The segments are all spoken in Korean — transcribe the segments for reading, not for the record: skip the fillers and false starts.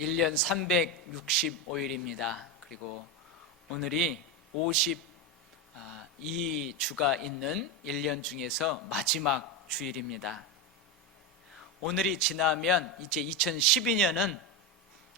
1년 365일입니다. 그리고 오늘이 52주가 있는 1년 중에서 마지막 주일입니다. 오늘이 지나면 이제 2012년은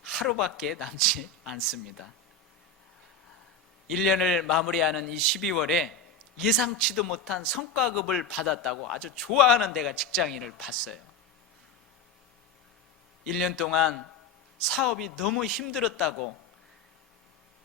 하루밖에 남지 않습니다. 1년을 마무리하는 이 12월에 예상치도 못한 성과급을 받았다고 아주 좋아하는 내가 직장인을 봤어요. 1년 동안 사업이 너무 힘들었다고,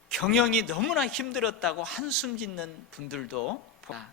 경영이 너무나 힘들었다고 한숨 짓는 분들도 보다,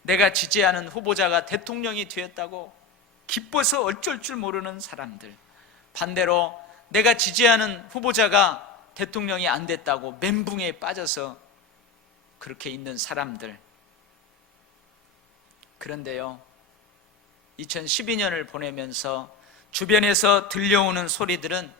내가 지지하는 후보자가 대통령이 되었다고 기뻐서 어쩔 줄 모르는 사람들, 반대로 내가 지지하는 후보자가 대통령이 안 됐다고 멘붕에 빠져서 그렇게 있는 사람들. 그런데요, 2012년을 보내면서 주변에서 들려오는 소리들은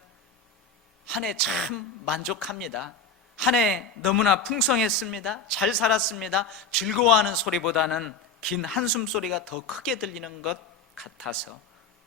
한 해 참 만족합니다, 한 해 너무나 풍성했습니다, 잘 살았습니다, 즐거워하는 소리보다는 긴 한숨 소리가 더 크게 들리는 것 같아서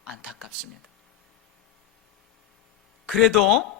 안타깝습니다. 그래도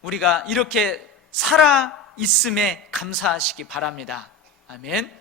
우리가 이렇게 살아있음에 감사하시기 바랍니다. 아멘.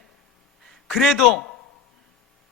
그래도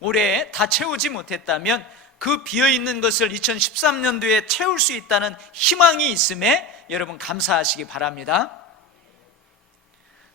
올해 다 채우지 못했다면 그 비어있는 것을 2013년도에 채울 수 있다는 희망이 있음에 여러분 감사하시기 바랍니다.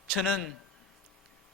저는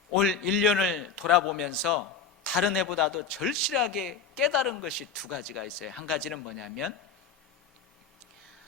올 1년을 돌아보면서 다른 해보다도 절실하게 깨달은 것이 두 가지가 있어요. 한 가지는 뭐냐면,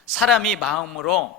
사람이 마음으로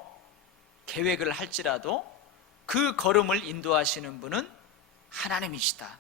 계획을 할지라도 그 걸음을 인도하시는 분은 하나님이시다.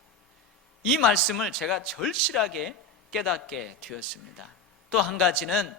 이 말씀을 제가 절실하게 깨닫게 되었습니다. 또 한 가지는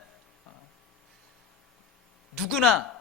누구나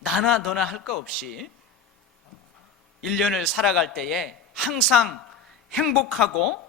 나나 너나 할 거 없이 1년을 살아갈 때에 항상 행복하고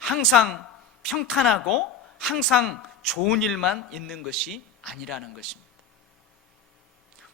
항상 평탄하고 항상 좋은 일만 있는 것이 아니라는 것입니다.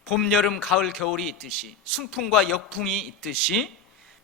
봄, 여름, 가을, 겨울이 있듯이, 순풍과 역풍이 있듯이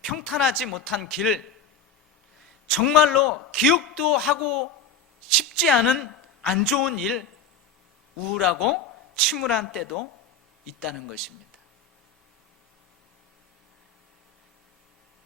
평탄하지 못한 길, 정말로 기억도 하고 싶지 않은 안 좋은 일, 우울하고 침울한 때도 있다는 것입니다.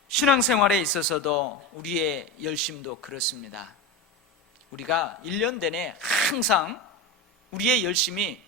신앙생활에 있어서도 우리의 열심도 그렇습니다. 우리가 1년 내내 항상 우리의 열심이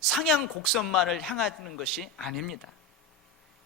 상향 곡선만을 향하는 것이 아닙니다.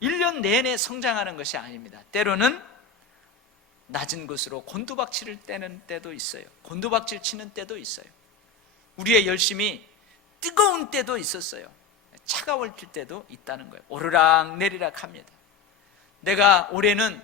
1년 내내 성장하는 것이 아닙니다. 때로는 낮은 곳으로 곤두박질을 떼는 때도 있어요. 곤두박질 치는 때도 있어요. 우리의 열심이 뜨거운 때도 있었어요. 차가울 때도 있다는 거예요. 오르락 내리락 합니다. 내가 올해는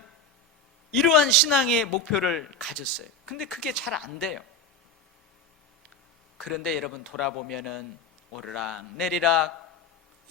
이러한 신앙의 목표를 가졌어요. 근데 그게 잘 안 돼요. 그런데 여러분 돌아보면은 오르락 내리락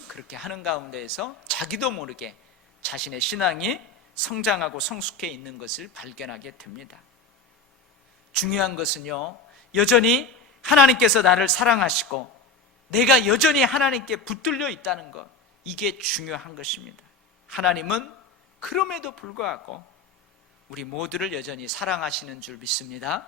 그렇게 하는 가운데에서 자기도 모르게 자신의 신앙이 성장하고 성숙해 있는 것을 발견하게 됩니다. 중요한 것은요, 여전히 하나님께서 나를 사랑하시고 내가 여전히 하나님께 붙들려 있다는 것, 이게 중요한 것입니다. 하나님은 그럼에도 불구하고 우리 모두를 여전히 사랑하시는 줄 믿습니다.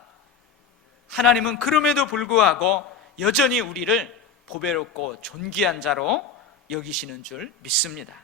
하나님은 그럼에도 불구하고 여전히 우리를 보배롭고 존귀한 자로 여기시는 줄 믿습니다.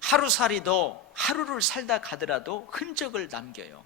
하루살이도 하루를 살다 가더라도 흔적을 남겨요.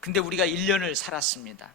근데 우리가 1년을 살았습니다.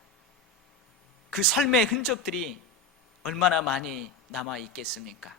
그 삶의 흔적들이 얼마나 많이 남아 있겠습니까?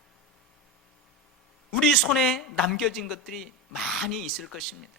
우리 손에 남겨진 것들이 많이 있을 것입니다.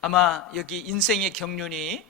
아마 여기 인생의 경륜이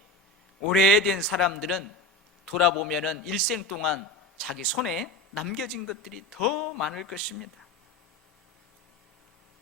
오래된 사람들은 돌아보면은 일생 동안 자기 손에 남겨진 것들이 더 많을 것입니다.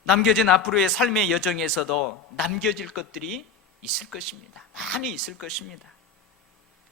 남겨진 앞으로의 삶의 여정에서도 남겨질 것들이 있을 것입니다. 많이 있을 것입니다.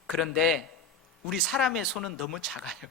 그런데 우리 사람의 손은 너무 작아요.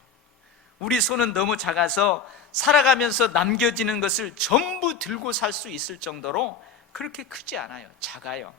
우리 손은 너무 작아서 살아가면서 남겨지는 것을 전부 들고 살 수 있을 정도로 그렇게 크지 않아요. 작아요.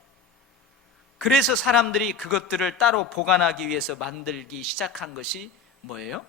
그래서 사람들이 그것들을 따로 보관하기 위해서 만들기 시작한 것이 뭐예요?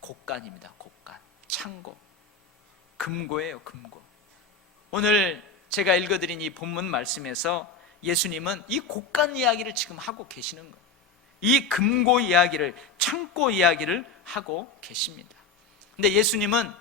곡간입니다. 곡간, 창고, 금고예요. 금고. 오늘 제가 읽어드린 이 본문 말씀에서 예수님은 이 곡간 이야기를 지금 하고 계시는 거예요. 이 금고 이야기를, 창고 이야기를 하고 계십니다. 근데 예수님은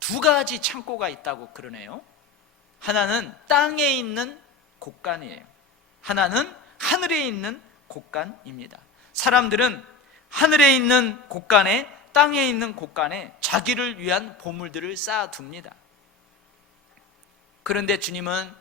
두 가지 창고가 있다고 그러네요. 하나는 땅에 있는 곳간이에요. 하나는 하늘에 있는 곳간입니다. 사람들은 하늘에 있는 곳간에, 땅에 있는 곳간에 자기를 위한 보물들을 쌓아둡니다. 그런데 주님은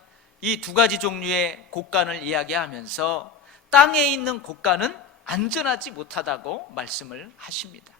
이 두 가지 종류의 곳간을 이야기하면서 땅에 있는 곳간은 안전하지 못하다고 말씀을 하십니다.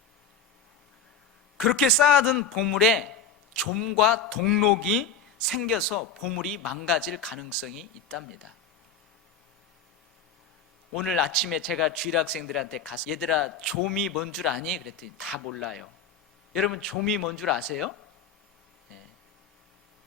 그렇게 쌓아둔 보물에 좀과 동록이 생겨서 보물이 망가질 가능성이 있답니다. 오늘 아침에 제가 주일학생들한테 가서 얘들아 좀이 뭔 줄 아니? 그랬더니 다 몰라요. 여러분 좀이 뭔 줄 아세요?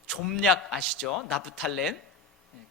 좀약 아시죠? 나프탈렌.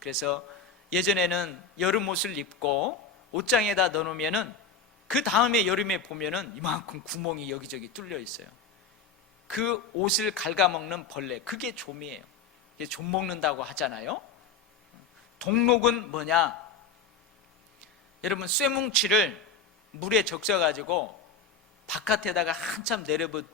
그래서 예전에는 여름 옷을 입고 옷장에다 넣어놓으면은 그 다음에 여름에 보면은 이만큼 구멍이 여기저기 뚫려 있어요. 그 옷을 갉아먹는 벌레, 그게 좀이에요. 좀 먹는다고 하잖아요. 동록은 뭐냐? 여러분 쇠뭉치를 물에 적셔가지고 바깥에다가 한참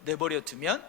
내버려 두면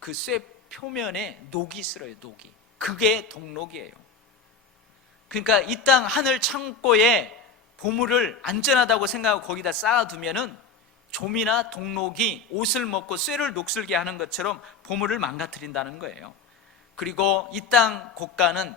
그 쇠 표면에 녹이 슬어요. 녹이. 그게 동록이에요. 그러니까 이 땅 하늘 창고에 보물을 안전하다고 생각하고 거기다 쌓아두면은 좀이나 동록이 옷을 먹고 쇠를 녹슬게 하는 것처럼 보물을 망가뜨린다는 거예요. 그리고 이 땅 곳간은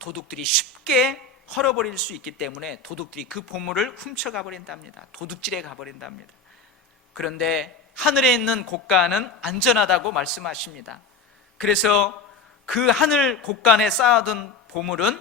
도둑들이 쉽게 헐어버릴 수 있기 때문에 도둑들이 그 보물을 훔쳐가 버린답니다. 도둑질해 가버린답니다. 그런데 하늘에 있는 곳간은 안전하다고 말씀하십니다. 그래서 그 하늘 곳간에 쌓아둔 보물은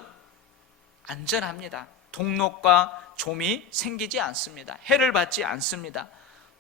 안전합니다. 동록과 좀이 생기지 않습니다. 해를 받지 않습니다.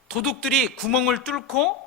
도둑들이 구멍을 뚫고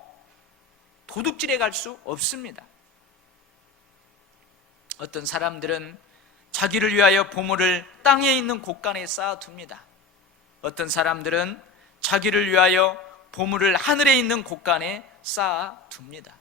도둑질해 갈 수 없습니다. 어떤 사람들은 자기를 위하여 보물을 땅에 있는 곳간에 쌓아둡니다. 어떤 사람들은 자기를 위하여 보물을 하늘에 있는 곳간에 쌓아둡니다.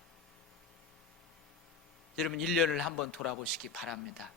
여러분 1년을 한번 돌아보시기 바랍니다.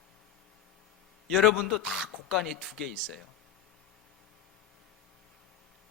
여러분도 다 곳간이 2개 있어요.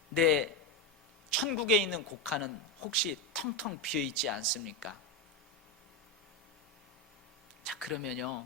내 천국에 있는 곳간은 혹시 텅텅 비어있지 않습니까? 자, 그러면요,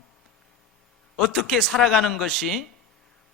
어떻게 살아가는 것이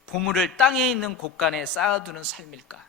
보물을 땅에 있는 곳간에 쌓아두는 삶일까?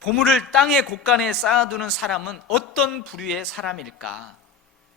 보물을 땅의 곳간에 쌓아두는 사람은 어떤 부류의 사람일까?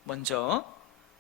먼저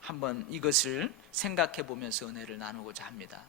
한번 이것을 생각해 보면서 은혜를 나누고자 합니다.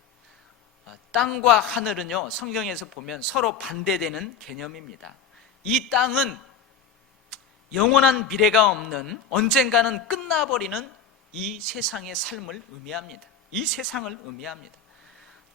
땅과 하늘은요, 성경에서 보면 서로 반대되는 개념입니다. 이 땅은 영원한 미래가 없는, 언젠가는 끝나버리는 이 세상의 삶을 의미합니다. 이 세상을 의미합니다.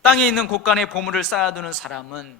땅에 있는 곳간에 보물을 쌓아두는 사람은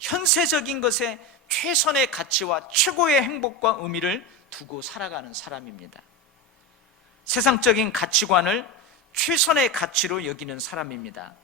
현세적인 것에 최선의 가치와 최고의 행복과 의미를 두고 살아가는 사람입니다. 세상적인 가치관을 최선의 가치로 여기는 사람입니다.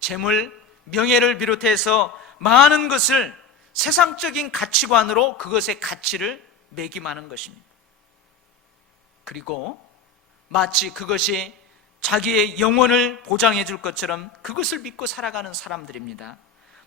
재물, 명예를 비롯해서 많은 것을 세상적인 가치관으로 그것의 가치를 매김하는 것입니다. 그리고 마치 그것이 자기의 영혼을 보장해 줄 것처럼 그것을 믿고 살아가는 사람들입니다.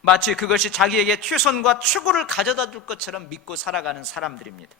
마치 그것이 자기에게 최선과 최고를 가져다 줄 것처럼 믿고 살아가는 사람들입니다.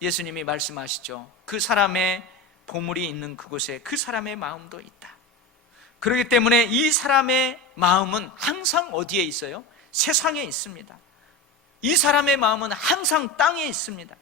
예수님이 말씀하시죠. 그 사람의 보물이 있는 그곳에 그 사람의 마음도 있다. 그렇기 때문에 이 사람의 마음은 항상 어디에 있어요? 세상에 있습니다. 이 사람의 마음은 항상 땅에 있습니다.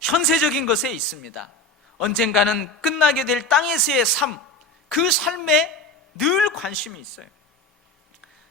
현세적인 것에 있습니다. 언젠가는 끝나게 될 땅에서의 삶, 그 삶에 늘 관심이 있어요.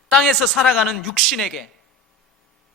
땅에서 살아가는 육신에게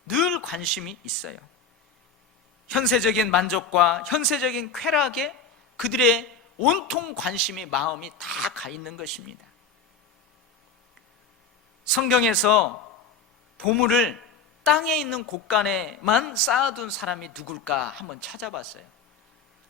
늘 관심이 있어요. 현세적인 만족과 현세적인 쾌락에 그들의 온통 관심이, 마음이 다 가 있는 것입니다. 성경에서 보물을 땅에 있는 곳간에만 쌓아둔 사람이 누굴까 한번 찾아봤어요.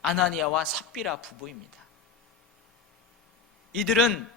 아나니아와 삽비라 부부입니다. 이들은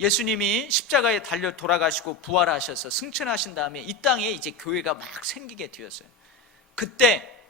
예수님이 십자가에 달려 돌아가시고 부활하셔서 승천하신 다음에 이 땅에 이제 교회가 막 생기게 되었어요. 그때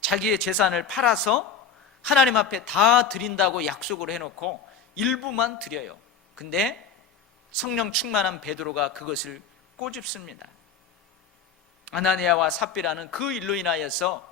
자기의 재산을 팔아서 하나님 앞에 다 드린다고 약속을 해놓고 일부만 드려요. 근데 성령 충만한 베드로가 그것을 꼬집습니다. 아나니아와 삽비라는 그 일로 인하여서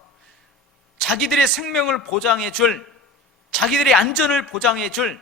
자기들의 생명을 보장해 줄, 자기들의 안전을 보장해 줄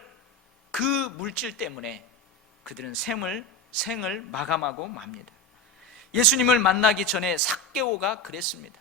그 물질 때문에 그들은 생을 마감하고 맙니다. 예수님을 만나기 전에 삭개오가 그랬습니다.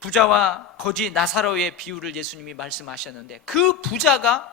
부자와 거지 나사로의 비유를 예수님이 말씀하셨는데, 그 부자가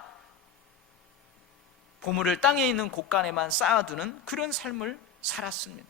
보물을 땅에 있는 곳간에만 쌓아두는 그런 삶을 살았습니다.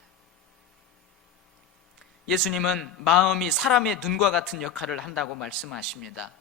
예수님은 마음이 사람의 눈과 같은 역할을 한다고 말씀하십니다.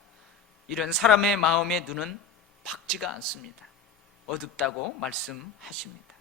이런 사람의 마음의 눈은 밝지가 않습니다. 어둡다고 말씀하십니다.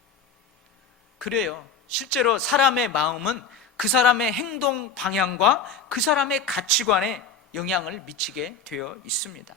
그래요. 실제로 사람의 마음은 그 사람의 행동 방향과 그 사람의 가치관에 영향을 미치게 되어 있습니다.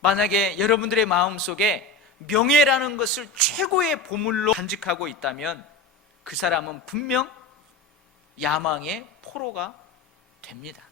만약에 여러분들의 마음속에 명예라는 것을 최고의 보물로 간직하고 있다면 그 사람은 분명 야망의 포로가 됩니다.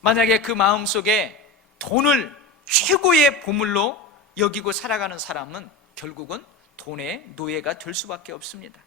만약에 그 마음속에 돈을 최고의 보물로 여기고 살아가는 사람은 결국은 돈의 노예가 될 수밖에 없습니다.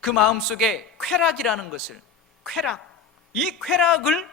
그 마음속에 쾌락이라는 것을, 이 쾌락을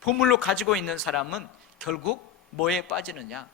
보물로 가지고 있는 사람은 결국 뭐에 빠지느냐?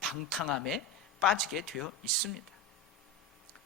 방탕함에 빠지게 되어 있습니다.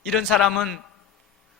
이런 사람은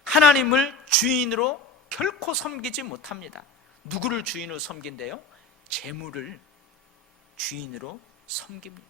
하나님을 주인으로 결코 섬기지 못합니다. 누구를 주인으로 섬긴대요? 재물을 주인으로 섬깁니다.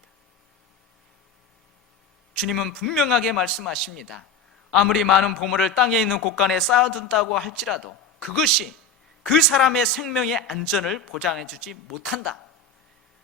주님은 분명하게 말씀하십니다. 아무리 많은 보물을 땅에 있는 곳간에 쌓아둔다고 할지라도 그것이 그 사람의 생명의 안전을 보장해 주지 못한다.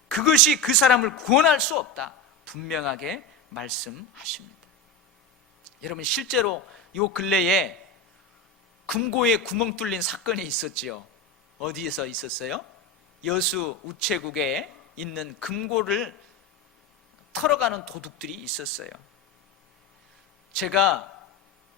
그것이 그 사람을 구원할 수 없다. 분명하게 말씀하십니다. 여러분, 실제로 요 근래에 금고에 구멍 뚫린 사건이 있었지요. 어디에서 있었어요? 여수 우체국에 있는 금고를 털어가는 도둑들이 있었어요. 제가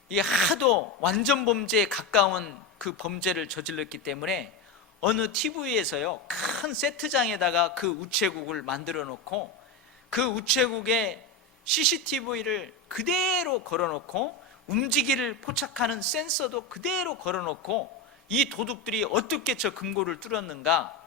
이 하도 완전 범죄에 가까운 그 범죄를 저질렀기 때문에 어느 TV에서요, 큰 세트장에다가 그 우체국을 만들어 놓고 그 우체국에 CCTV를 그대로 걸어놓고 움직이를 포착하는 센서도 그대로 걸어놓고 이 도둑들이 어떻게 저 금고를 뚫었는가,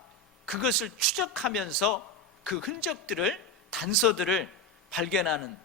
그것을 추적하면서 그 흔적들을, 단서들을 발견하는,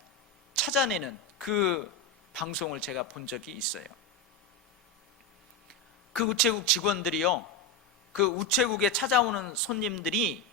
찾아내는 그 방송을 제가 본 적이 있어요. 그 우체국 직원들이요, 그 우체국에 찾아오는 손님들이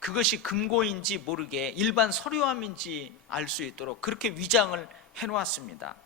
그것이 금고인지 모르게 일반 서류함인지 알 수 있도록 그렇게 위장을 해놓았습니다.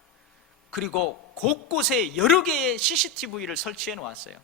그리고 곳곳에 여러 개의 CCTV를 설치해 놓았어요.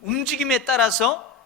움직임에 따라서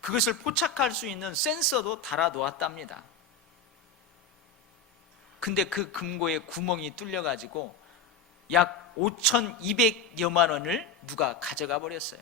그것을 포착할 수 있는 센서도 달아 놓았답니다. 근데 그 금고에 구멍이 뚫려가지고 약 5,200여만 원을 누가 가져가 버렸어요.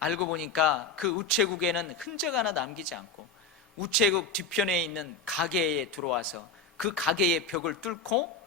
알고 보니까 그 우체국에는 흔적 하나 남기지 않고 우체국 뒤편에 있는 가게에 들어와서 그 가게의 벽을 뚫고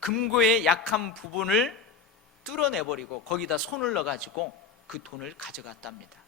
금고의 약한 부분을 뚫어내버리고 거기다 손을 넣어가지고 그 돈을 가져갔답니다.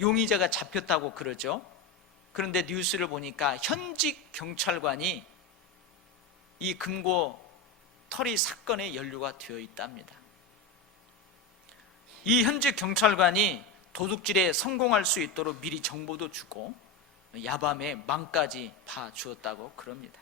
용의자가 잡혔다고 그러죠. 그런데 뉴스를 보니까 현직 경찰관이 이 금고 털이 사건에 연루가 되어 있답니다. 이 현직 경찰관이 도둑질에 성공할 수 있도록 미리 정보도 주고 야밤에 망까지 봐주었다고 그럽니다.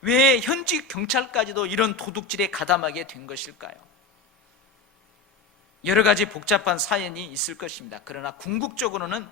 왜 현직 경찰까지도 이런 도둑질에 가담하게 된 것일까요? 여러 가지 복잡한 사연이 있을 것입니다. 그러나 궁극적으로는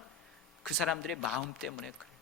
그 사람들의 마음 때문에 그래요.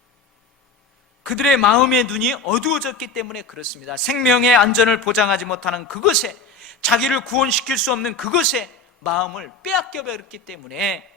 그들의 마음의 눈이 어두워졌기 때문에 그렇습니다. 생명의 안전을 보장하지 못하는 그것에, 자기를 구원시킬 수 없는 그것에 마음을 빼앗겨 버렸기 때문에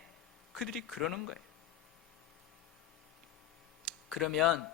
그들이 그러는 거예요. 그러면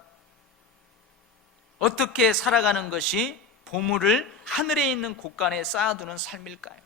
어떻게 살아가는 것이 보물을 하늘에 있는 곳간에 쌓아두는 삶일까요?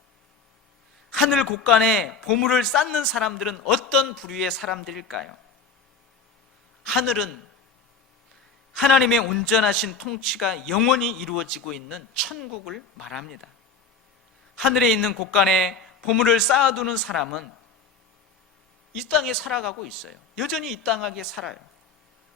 하늘 곳간에 보물을 쌓는 사람들은 어떤 부류의 사람들일까요? 하늘은 하나님의 온전하신 통치가 영원히 이루어지고 있는 천국을 말합니다. 하늘에 있는 곳간에 보물을 쌓아두는 사람은 이 땅에 살아가고 있어요. 여전히 이 땅하게 살아요.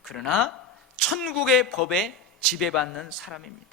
그러나 천국의 법에 지배받는 사람입니다.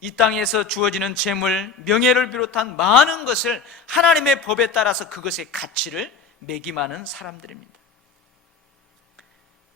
이 땅에서 주어지는 재물, 명예를 비롯한 많은 것을 하나님의 법에 따라서 그것의 가치를 매김하는 사람들입니다.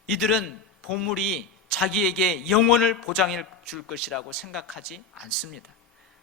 이들은 보물이 자기에게 영원을 보장해 줄 것이라고 생각하지 않습니다.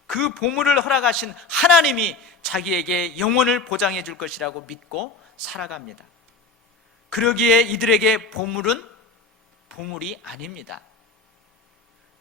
그 보물을 허락하신 하나님이 자기에게 영원을 보장해 줄 것이라고 믿고 살아갑니다. 그러기에 이들에게 보물은 보물이 아닙니다.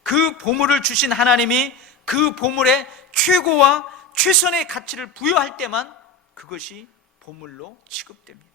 그 보물을 주신 하나님이 그 보물의 최고와 최선의 가치를 부여할 때만 그것이 보물로 취급됩니다.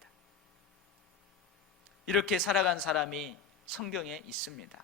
이렇게 살아간 사람이 성경에 있습니다.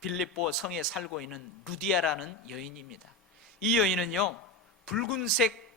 빌립보 성에 살고 있는 루디아라는 여인입니다. 이 여인은요, 붉은색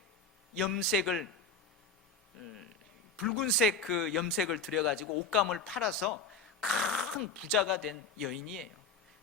그 염색을 들여가지고 옷감을 팔아서 큰 부자가 된 여인이에요.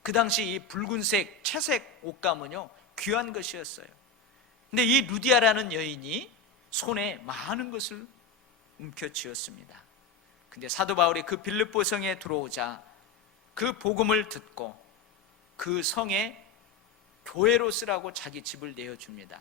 그 당시 이 붉은색 채색 옷감은요, 귀한 것이었어요. 근데 이 루디아라는 여인이 손에 많은 것을 움켜쥐었습니다. 근데 사도 바울이 그 빌립보 성에 들어오자 그 복음을 듣고 그 성에 교회로 쓰라고 자기 집을 내어줍니다.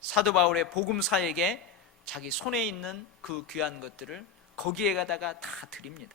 사도 바울의 복음사에게 자기 손에 있는 그 귀한 것들을 거기에 가다가 다 드립니다.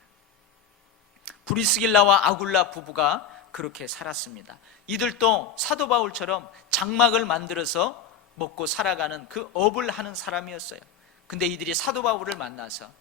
브리스길라와 아굴라 부부가 그렇게 살았습니다. 이들도 사도 바울처럼 장막을 만들어서 먹고 살아가는 그 업을 하는 사람이었어요. 근데 이들이 사도 바울을 만나서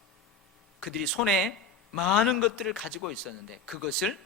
그들이 손에 많은 것들을 가지고 있었는데 그것을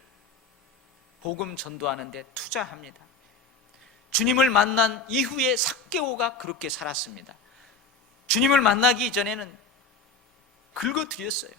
복음 전도하는 데 투자합니다. 주님을 만난 이후에 삭개오가 그렇게 살았습니다. 주님을 만나기 이전에는 긁어드렸어요.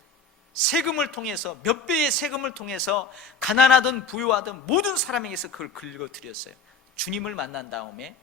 세금을 통해서, 몇 배의 세금을 통해서 가난하든 부유하든 모든 사람에게서 그걸 긁어드렸어요. 주님을 만난 다음에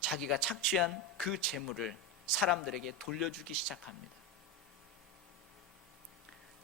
자기가 착취한 그 재물을 사람들에게 돌려주기 시작합니다.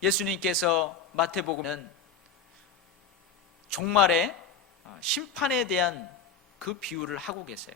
예수님께서 마태복음은 종말의 심판에 대한 그 비유를 하고 계세요.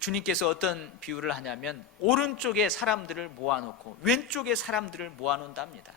주님께서 어떤 비유를 하냐면 오른쪽에 사람들을 모아놓고 왼쪽에 사람들을 모아놓는답니다.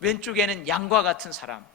왼쪽에는 양과 같은 사람,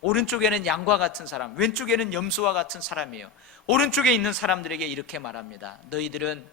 오른쪽에는 양과 같은 사람, 왼쪽에는 염소와 같은 사람이에요. 오른쪽에 있는 사람들에게 이렇게 말합니다. 너희들은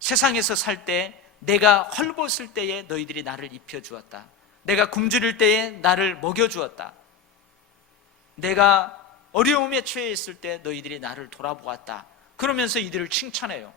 세상에서 살 때 내가 헐벗을 때에 너희들이 나를 입혀주었다. 내가 굶주릴 때에 나를 먹여주었다. 내가 어려움에 처해 있을 때 너희들이 나를 돌아보았다. 그러면서 이들을 칭찬해요.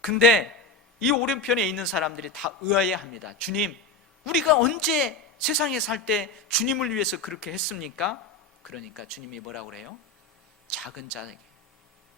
근데 이 오른편에 있는 사람들이 다 의아해합니다. 주님, 우리가 언제 세상에 살 때 주님을 위해서 그렇게 했습니까? 그러니까 주님이 뭐라고 그래요? 작은 자에게,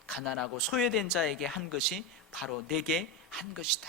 가난하고 소외된 자에게 한 것이 바로 내게 한 것이다.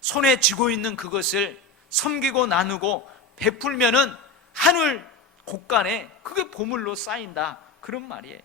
손에 쥐고 있는 그것을 섬기고 나누고 베풀면은 하늘 곳간에 그게 보물로 쌓인다, 그런 말이에요.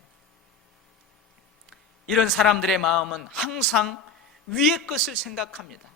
이런 사람들의 마음은 항상 위의 것을 생각합니다.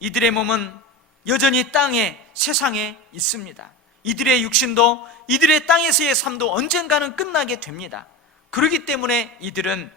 이들의 몸은 여전히 땅에, 세상에 있습니다. 이들의 육신도, 이들의 땅에서의 삶도 언젠가는 끝나게 됩니다. 그렇기 때문에 이들은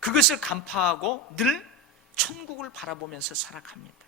그것을 간파하고 늘 천국을 바라보면서 살아갑니다.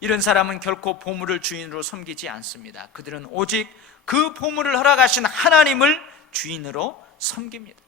이런 사람은 결코 보물을 주인으로 섬기지 않습니다. 그들은 오직 그 보물을 허락하신 하나님을 주인으로 섬깁니다.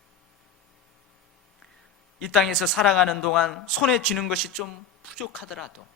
이 땅에서 살아가는 동안 손에 쥐는 것이 좀 부족하더라도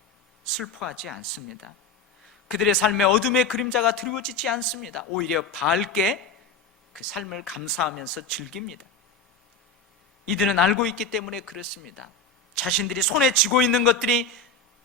슬퍼하지 않습니다. 그들의 삶에 어둠의 그림자가 드리워지지 않습니다. 오히려 밝게 그 삶을 감사하면서 즐깁니다. 이들은 알고 있기 때문에 그렇습니다. 자신들이 손에 쥐고 있는 것들이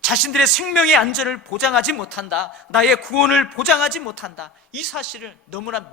자신들의 생명의 안전을 보장하지 못한다, 나의 구원을 보장하지 못한다, 이 사실을 너무나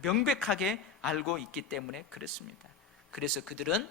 명백하게 알고 있기 때문에 그렇습니다. 그래서 그들은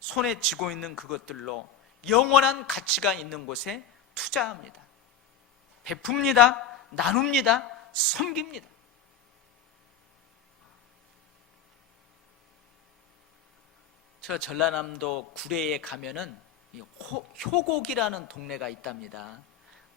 손에 쥐고 있는 그것들로 영원한 가치가 있는 곳에 투자합니다. 베풉니다, 나눕니다, 섬깁니다. 저 전라남도 구례에 가면은 효곡이라는 동네가 있답니다.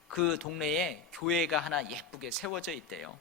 그 동네에 교회가 하나 예쁘게 세워져 있대요.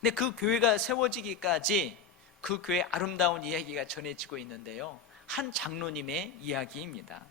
근데 그 교회가 세워지기까지 그 교회 아름다운 이야기가 전해지고 있는데요, 한 장로님의 이야기입니다.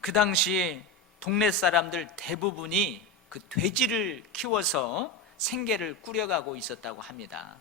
그 당시 동네 사람들 대부분이 그 돼지를 키워서 생계를 꾸려가고 있었다고 합니다.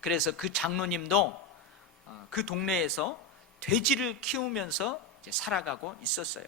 그래서 그 장로님도 그 동네에서 돼지를 키우면서 이제 살아가고 있었어요.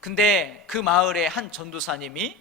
근데 그 마을에 한 전도사님이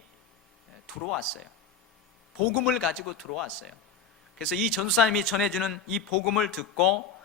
들어왔어요. 복음을 가지고 들어왔어요. 그래서 이 전도사님이 전해주는 이 복음을 듣고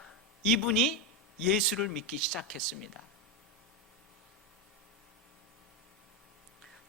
이분이 예수를 믿기 시작했습니다.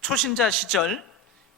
초신자 시절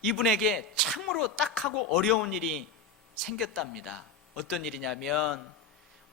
이분에게 참으로 딱하고 어려운 일이 생겼답니다. 어떤 일이냐면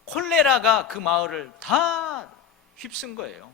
콜레라가 그 마을을 다 휩쓴 거예요.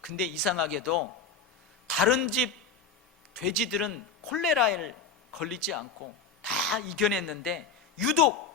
근데 이상하게도 다른 집 돼지들은 콜레라에 걸리지 않고 다 이겨냈는데 유독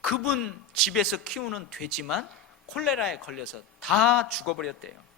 그분 집에서 키우는 돼지만 콜레라에 걸려서 다 죽어버렸대요.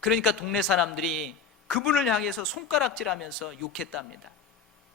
그러니까 동네 사람들이 그분을 향해서 손가락질하면서 욕했답니다.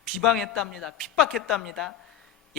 비방했답니다. 핍박했답니다.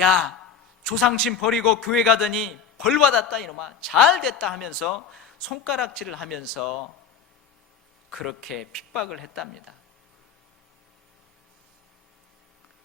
야, 조상신 버리고 교회 가더니 벌 받았다 이놈아, 잘 됐다 하면서 손가락질을 하면서 그렇게 핍박을 했답니다.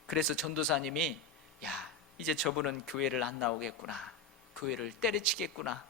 그래서 전도사님이 야, 이제 저분은 교회를 안 나오겠구나, 교회를 때려치겠구나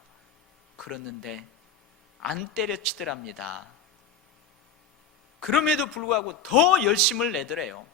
그랬는데 안 때려치더랍니다. 그럼에도 불구하고 더 열심을 내더래요.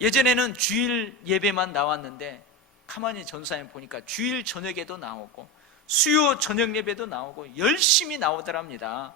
예전에는 주일 예배만 나왔는데 가만히 전도사님 보니까 주일 저녁에도 나오고 수요 저녁 예배도 나오고 열심히 나오더랍니다.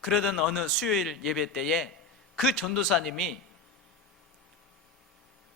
그러던 어느 수요일 예배 때에 그 전도사님이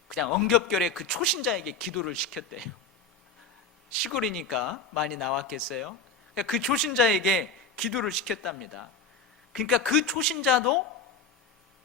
그냥 엉겹결에 그 초신자에게 기도를 시켰대요. 시골이니까 많이 나왔겠어요. 그 초신자에게 기도를 시켰답니다. 그러니까 그 초신자도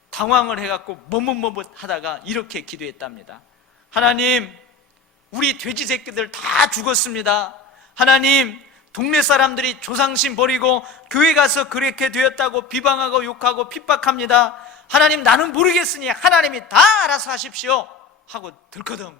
당황을 해갖고 머뭇머뭇 하다가 이렇게 기도했답니다. 하나님, 우리 돼지 새끼들 다 죽었습니다. 하나님, 동네 사람들이 조상신 버리고 교회 가서 그렇게 되었다고 비방하고 욕하고 핍박합니다. 하나님, 나는 모르겠으니 하나님이 다 알아서 하십시오 하고 들커덩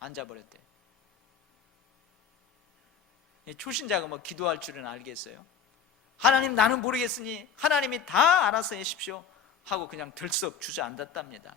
앉아버렸대. 초신자가 뭐 기도할 줄은 알겠어요? 하나님, 나는 모르겠으니 하나님이 다 알아서 하십시오 하고 그냥 들썩 주저앉았답니다.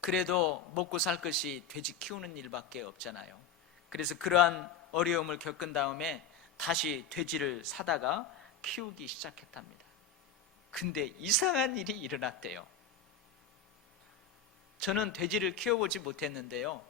그래도 먹고 살 것이 돼지 키우는 일밖에 없잖아요. 그래서 그러한 어려움을 겪은 다음에 다시 돼지를 사다가 키우기 시작했답니다. 근데 이상한 일이 일어났대요. 저는 돼지를 키워보지 못했는데요,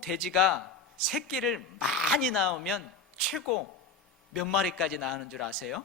돼지가 새끼를 많이 낳으면 최고 몇 마리까지 낳는 줄 아세요?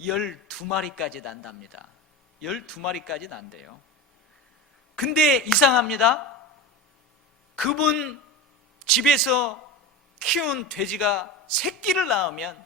12마리까지 난답니다. 12마리까지 난대요. 근데 이상합니다. 그분 집에서 키운 돼지가 새끼를 낳으면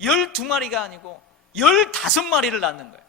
12마리가 아니고 15마리를 낳는 거예요.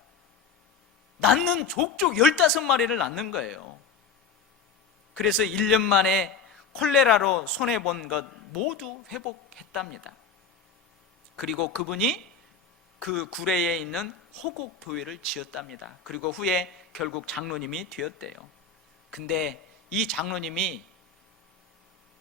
낳는 족족 15마리를 낳는 거예요. 그래서 1년 만에 콜레라로 손해본 것 모두 회복했답니다. 그리고 그분이 그 구례에 있는 호곡교회를 지었답니다. 그리고 후에 결국 장로님이 되었대요. 근데 이 장로님이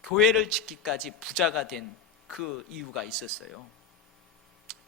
교회를 짓기까지 부자가 된 그 이유가 있었어요.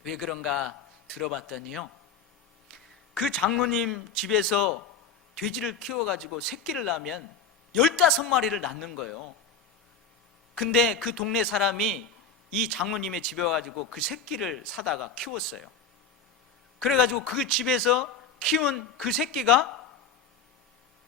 왜 그런가 들어봤더니요, 그 장로님 집에서 돼지를 키워가지고 새끼를 낳으면 15마리를 낳는 거예요. 근데 그 동네 사람이 이 장로님의 집에 와가지고 그 새끼를 사다가 키웠어요. 그래가지고 그 집에서 키운 그 새끼가,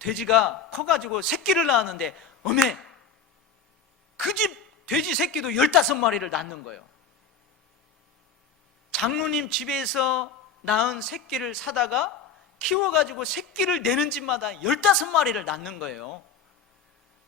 돼지가 커가지고 새끼를 낳았는데 어메, 그 집 돼지 새끼도 15마리를 낳는 거예요. 장로님 집에서 낳은 새끼를 사다가 키워가지고 새끼를 내는 집마다 15마리를 낳는 거예요.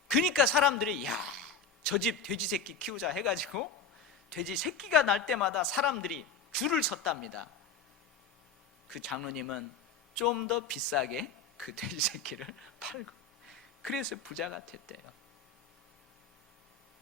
그러니까 사람들이 야, 저 집 돼지 새끼 키우자 해가지고 돼지 새끼가 날 때마다 사람들이 줄을 섰답니다. 그 장로님은 좀 더 비싸게 그 돼지 새끼를 팔고 그래서 부자가 됐대요.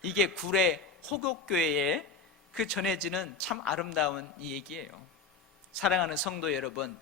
이게 구례 호곡교회에 그 전해지는 참 아름다운 이 얘기예요. 사랑하는 성도 여러분,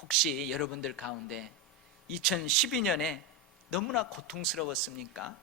혹시 여러분들 가운데 2012년에 너무나 고통스러웠습니까?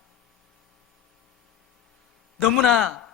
너무나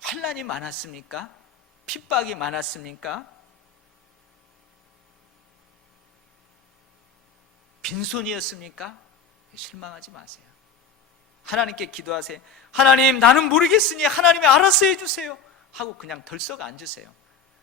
환난 환난이 많았습니까? 핍박이 많았습니까? 빈손이었습니까? 실망하지 마세요. 하나님께 기도하세요. 하나님, 나는 모르겠으니 하나님이 알아서 해주세요 하고 그냥 덜썩 앉으세요.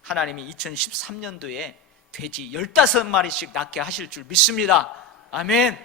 하나님이 2013년도에 돼지 15마리씩 낳게 하실 줄 믿습니다. 아멘.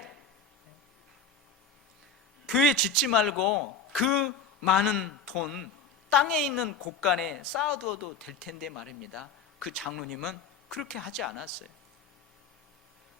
교회 짓지 말고 그 많은 돈 땅에 있는 곳간에 쌓아두어도 될 텐데 말입니다. 그 장로님은 그렇게 하지 않았어요.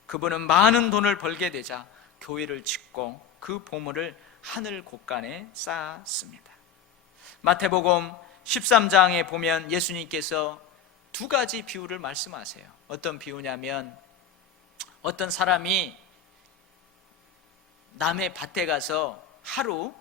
그분은 많은 돈을 벌게 되자 교회를 짓고 그 보물을 하늘 곳간에 쌓았습니다. 마태복음 13장에 보면 예수님께서 두 가지 비유를 말씀하세요. 어떤 비유냐면 어떤 사람이 남의 밭에 가서 하루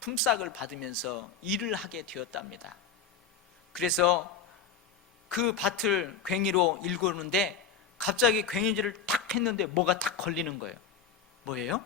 품삯을 받으면서 일을 하게 되었답니다. 그래서 그 밭을 괭이로 일구는데 갑자기 괭이질을 탁 했는데 뭐가 탁 걸리는 거예요. 뭐예요?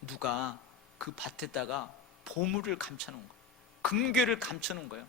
누가 그 밭에다가 보물을 감춰놓은 거예요. 금괴를 감춰놓은 거예요.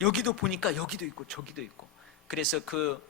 여기도 보니까 여기도 있고 저기도 있고. 그래서 그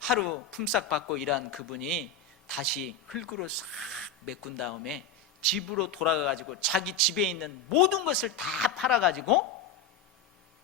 하루 품삯 받고 일한 그분이 다시 흙으로 싹 메꾼 다음에 집으로 돌아가가지고 자기 집에 있는 모든 것을 다 팔아가지고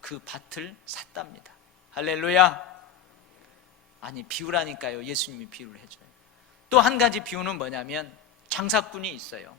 그 밭을 샀답니다. 할렐루야. 아니, 비유라니까요. 예수님이 비유를 해줘요. 또 한 가지 비유는 뭐냐면 장사꾼이 있어요.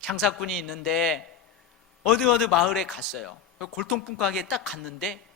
장사꾼이 있는데 어디 마을에 갔어요. 골동품 가게에 딱 갔는데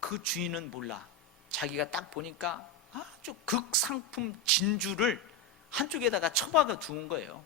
그 주인은 몰라. 자기가 딱 보니까 아주 극상품 진주를 한쪽에다가 처박아 두은 거예요.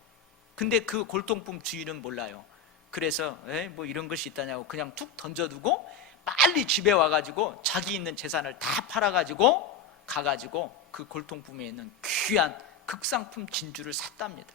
근데 그 골동품 주인은 몰라요. 그래서 뭐 이런 것이 있다냐고 그냥 툭 던져두고 빨리 집에 와가지고 자기 있는 재산을 다 팔아가지고 가가지고 그 골동품에 있는 귀한 극상품 진주를 샀답니다.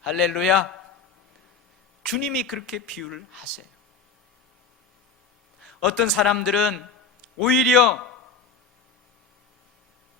할렐루야. 주님이 그렇게 비유를 하세요. 어떤 사람들은 오히려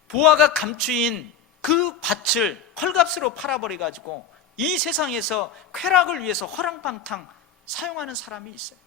보화가 감추인 그 밭을 헐값으로 팔아버려가지고 이 세상에서 쾌락을 위해서 허랑방탕 사용하는 사람이 있어요.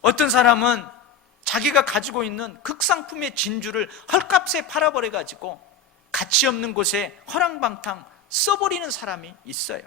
어떤 사람은 자기가 가지고 있는 극상품의 진주를 헐값에 팔아버려가지고 가치 없는 곳에 허랑방탕 써버리는 사람이 있어요.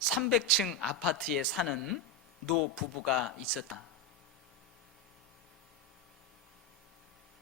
(300층) 아파트에 사는 노 부부가 있었다.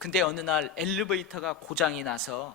근데 어느 날 엘리베이터가 고장이 나서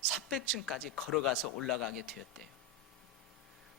400층까지 걸어가서 올라가게 되었대요.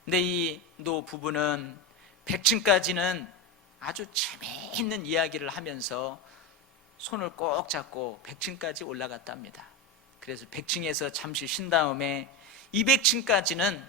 근데 이 노 부부는 100층까지는 아주 재미있는 이야기를 하면서 손을 꼭 잡고 100층까지 올라갔답니다. 그래서 100층에서 잠시 쉰 다음에 200층까지는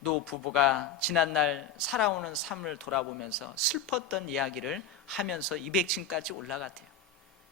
노 부부가 지난날 살아오는 삶을 돌아보면서 슬펐던 이야기를 하면서 200층까지 올라갔대요.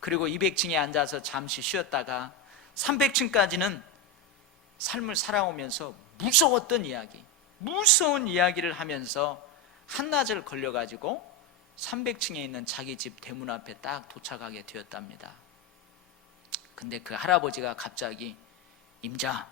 그리고 200층에 앉아서 잠시 쉬었다가 300층까지는 삶을 살아오면서 무서웠던 이야기, 무서운 이야기를 하면서 한낮을 걸려가지고 300층에 있는 자기 집 대문 앞에 딱 도착하게 되었답니다. 근데 그 할아버지가 갑자기 임자,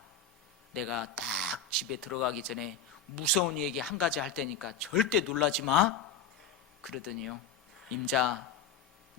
내가 딱 집에 들어가기 전에 무서운 얘기 한 가지 할 테니까 절대 놀라지 마 그러더니요, 임자,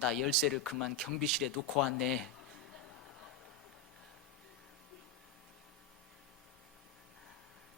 나 열쇠를 그만 경비실에 놓고 왔네.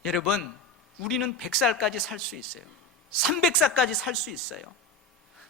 여러분, 우리는 100살까지 살 수 있어요. 300살까지 살 수 있어요.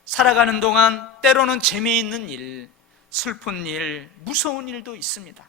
살아가는 동안 때로는 재미있는 일, 슬픈 일, 무서운 일도 있습니다.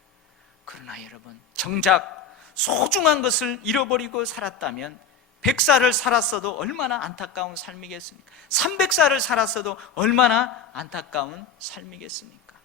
그러나 여러분, 정작 소중한 것을 잃어버리고 살았다면 100살을 살았어도 얼마나 안타까운 삶이겠습니까? 300살을 살았어도 얼마나 안타까운 삶이겠습니까?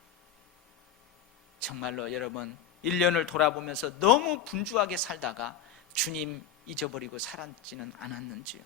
정말로 여러분, 1년을 돌아보면서 너무 분주하게 살다가 주님 잊어버리고 살았지는 않았는지요?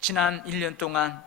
지난 1년 동안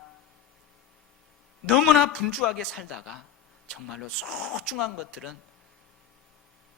너무나 분주하게 살다가 정말로 소중한 것들은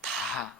다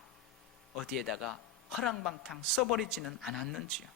어디에다가 허랑방탕 써버리지는 않았는지요?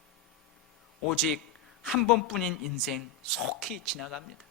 오직 한 번뿐인 인생 속히 지나갑니다.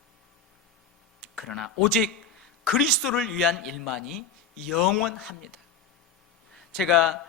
그러나 오직 그리스도를 위한 일만이 영원합니다. 제가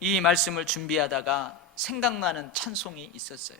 이 말씀을 준비하다가 생각나는 찬송이 있었어요.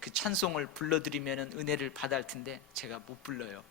그 찬송을 불러드리면 은혜를 받을 텐데 제가 못 불러요.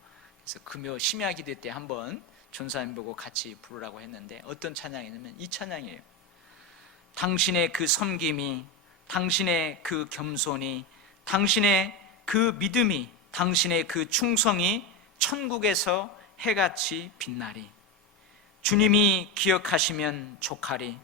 그래서 금요 심야 기도 때 한번 전사님 보고 같이 부르라고 했는데 어떤 찬양이냐면 이 찬양이에요. 당신의 그 섬김이, 당신의 그 겸손이, 당신의 그 믿음이, 당신의 그 충성이 천국에서 해같이 빛나리. 주님이 기억하시면 족하리.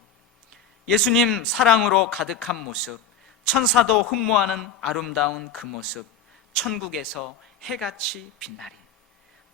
예수님 사랑으로 가득한 모습, 천사도 흠모하는 아름다운 그 모습, 천국에서 해같이 빛나리.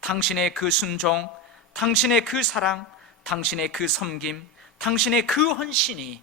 당신의 그 순종, 당신의 그 사랑, 당신의 그 섬김, 당신의 그 헌신이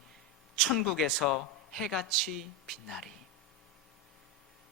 천국에서 해같이 빛나리.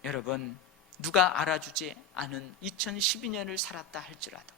여러분, 누가 알아주지 않은 2012년을 살았다 할지라도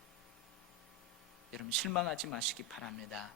여러분 실망하지 마시기 바랍니다.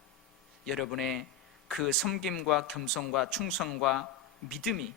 여러분의 그 섬김과 겸손과 충성과 믿음이,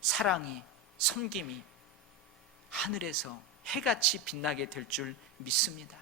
사랑이, 섬김이 하늘에서 해같이 빛나게 될 줄 믿습니다.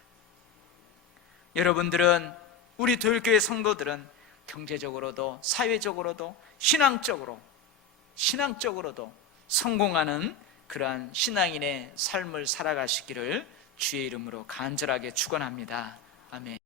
여러분들은, 우리 도율교회 성도들은 경제적으로도 사회적으로도 신앙적으로도 성공하는 그러한 신앙인의 삶을 살아가시기를 주의 이름으로 간절하게 축원합니다. 아멘.